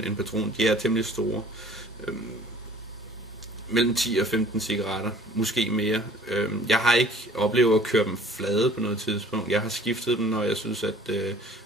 en patron. De er temmelig store. Mellem 10 og 15 cigaretter, måske mere. Jeg har ikke oplevet at køre dem flade på noget tidspunkt. Jeg har skiftet dem, når jeg synes,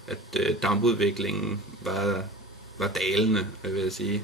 at dampudviklingen var dalende, vil jeg sige.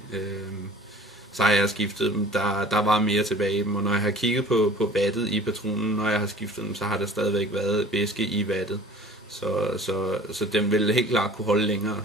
Så har jeg skiftet dem. Der var mere tilbage i dem, og når jeg har kigget på vattet i patronen, når jeg har skiftet dem, så har der stadigvæk været væske i vattet. Så den vil helt klart kunne holde længere.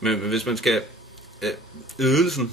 Men hvis man skal ydelsen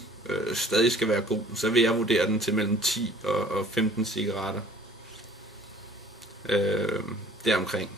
stadig skal være god, så vil jeg vurdere den til mellem 10 og 15 cigaretter. Deromkring.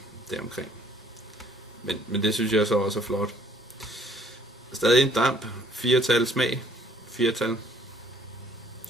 Men det synes jeg så også er flot. Stadig en damp, 4-tal smag, 4-tal.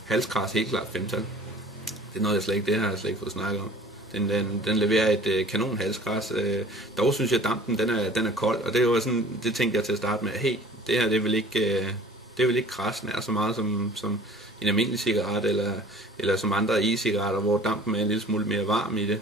Halskras helt klart 5-tal. Det er noget det har jeg slet ikke fået snakket om. Den leverer et kanon halskras. Dog synes jeg, at dampen den er kold, og det var sådan, det tænkte jeg til at starte med. Hey, det her det er vel ikke kras nær så meget som en almindelig cigaret, eller som andre e-cigaretter, hvor dampen er en lille smule mere varm i det.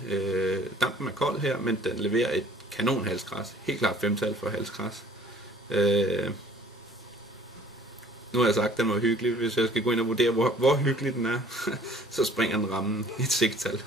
Dampen er kold her, men den leverer et kanon halskras. Helt klart 5-tal for halskras. Nu har jeg sagt, at den var hyggelig. Hvis jeg skal gå ind og vurdere, hvor hyggelig den er, så springer den rammen et 6-tal.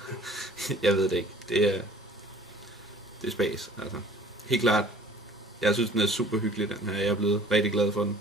Jeg ved det ikke. Det er spas. Altså. Helt klart. Jeg synes, den er super hyggelig, den her. Jeg er blevet rigtig glad for den.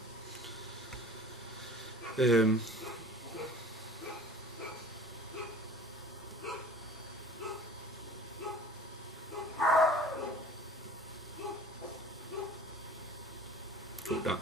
God dag.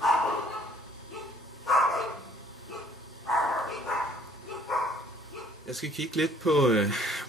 Jeg skal kigge lidt på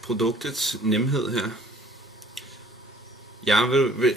produktets nemhed her.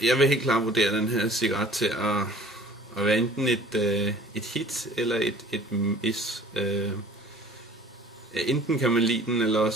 Jeg vil helt klart vurdere den her cigaret til at være enten et hit eller et miss. Enten kan man lide den, eller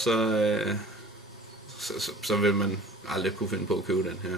så vil man aldrig kunne finde på at købe den her.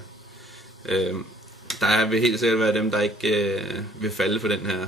Der vil helt sikkert være dem, der ikke vil falde for den her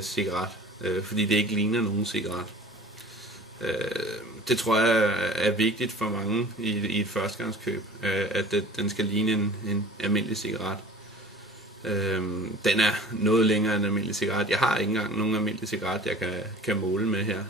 cigaret, fordi det ikke ligner nogen cigaret. Det tror jeg er vigtigt for mange i et førstegangskøb, at den skal ligne en almindelig cigaret. Den er noget længere end en almindelig cigaret. Jeg har ikke engang nogen almindelig cigaret, jeg kan måle med her.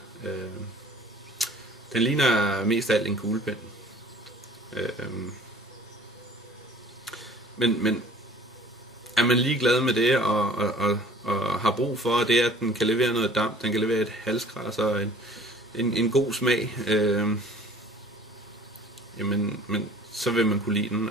Den ligner mest af alt en kuglepen. Men er man ligeglad med det og har brug for det, at den kan levere noget damp, den kan levere et halskras og en god smag, men så vil man kunne lide den.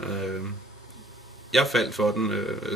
Jeg faldt for den.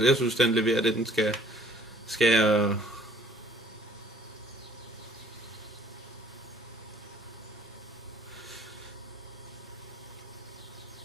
Jeg synes, den leverer det, den skal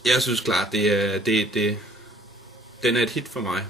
jeg synes klart, den er et hit for mig.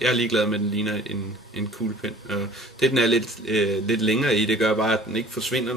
Jeg er ligeglad med, at den ligner en kuglepen. Det, den er lidt længere i, det gør bare, at den ikke forsvinder.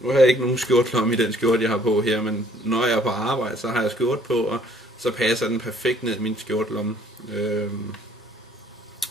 Nu har jeg ikke nogen skjortlomme i den skjorte, jeg har på her, men når jeg er på arbejde, så har jeg skjort på, og så passer den perfekt ned i min skjortlomme.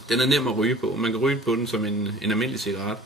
Den er nem at ryge på. Man kan ryge på den som en almindelig cigaret.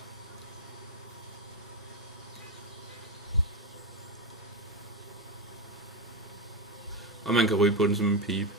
Og man kan ryge på den som en pibe.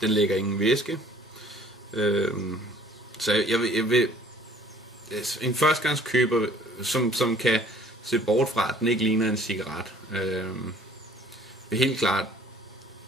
Den lægger ingen væske. Så jeg vil en førstegangskøber, som kan se bort fra, at den ikke ligner en cigaret, vil helt klart,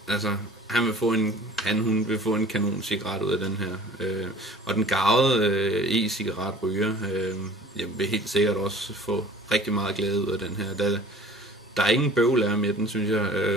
altså hun vil få en kanon cigaret ud af den her. Og den garvede e-cigaret ryger jeg vil helt sikkert også få rigtig meget glæde ud af den her. Der er ingen bøvl af med den, synes jeg.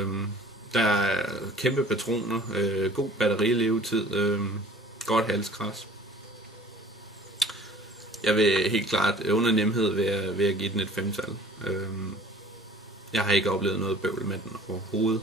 Der er kæmpe patroner, god batterilevetid, godt halskras. Jeg vil helt klart under nemhed ved at give den et 5-tal. Jeg har ikke oplevet noget bøvl med den overhovedet.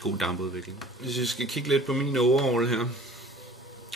God dampudvikling. Hvis jeg skal kigge lidt på min overall her,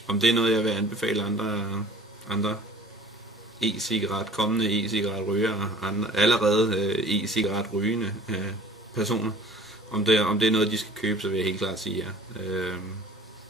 om det er noget, jeg vil anbefale andre e-cigaret, kommende e-cigaret rygere, allerede e-cigaret rygende personer. Om det er noget, de skal købe, så vil jeg helt klart sige ja.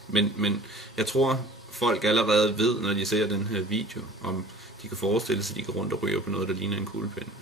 Men jeg tror, folk allerede ved, når de ser den her video, om de kan forestille sig, at de går rundt og ryger på noget, der ligner en kuglepen.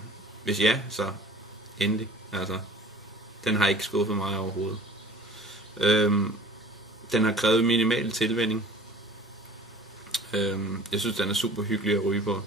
Hvis ja, så endelig. Altså, den har ikke skuffet mig overhovedet. Den har krævet minimal tilvænning. Jeg synes, den er super hyggelig at ryge på.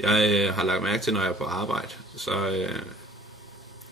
Jeg har lagt mærke til, når jeg er på arbejde, så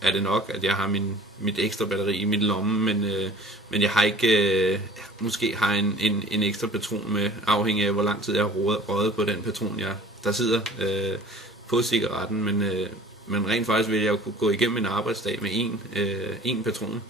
er det nok, at jeg har mit ekstra batteri i min lomme, men jeg har ikke, måske har en ekstra patron med, afhængig af hvor lang tid jeg har røget på den patron, der sidder på cigaretten, men rent faktisk vil jeg jo kunne gå igennem en arbejdsdag med en patron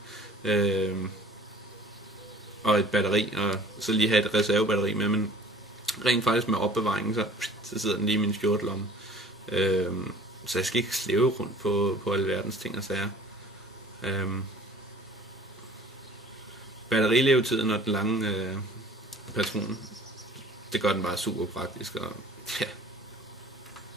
og et batteri, og så lige have et reservebatteri med, men rent faktisk med opbevaringen, så sidder den lige i min skjortelomme. Så jeg skal ikke slæve rundt på alverdens ting og sager. Batterilevetiden og den lange patron, det gør den bare super praktisk, og ja,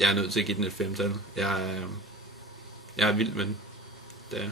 jeg er nødt til at give den et 5-tal. Jeg er vild med den. Det er.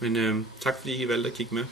Men tak fordi I valgte at kigge med.